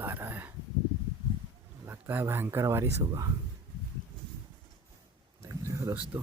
बादल आ रहा है, लगता है भयंकर बारिश होगा। देख रहे हो दोस्तों,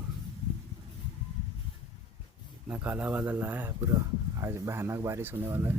इतना काला बादल आया है पूरा, आज भयानक बारिश होने वाला है।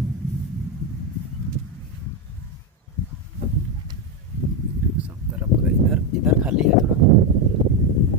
सब तरफ पूरा, इधर इधर खाली है थोड़ा,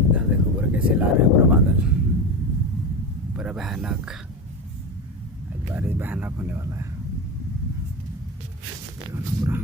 इधर देखो पूरा कैसे ला रहे हैं पूरा बादल, पूरा भयानक। आज बारिश भयानक होने वाला है पूरा।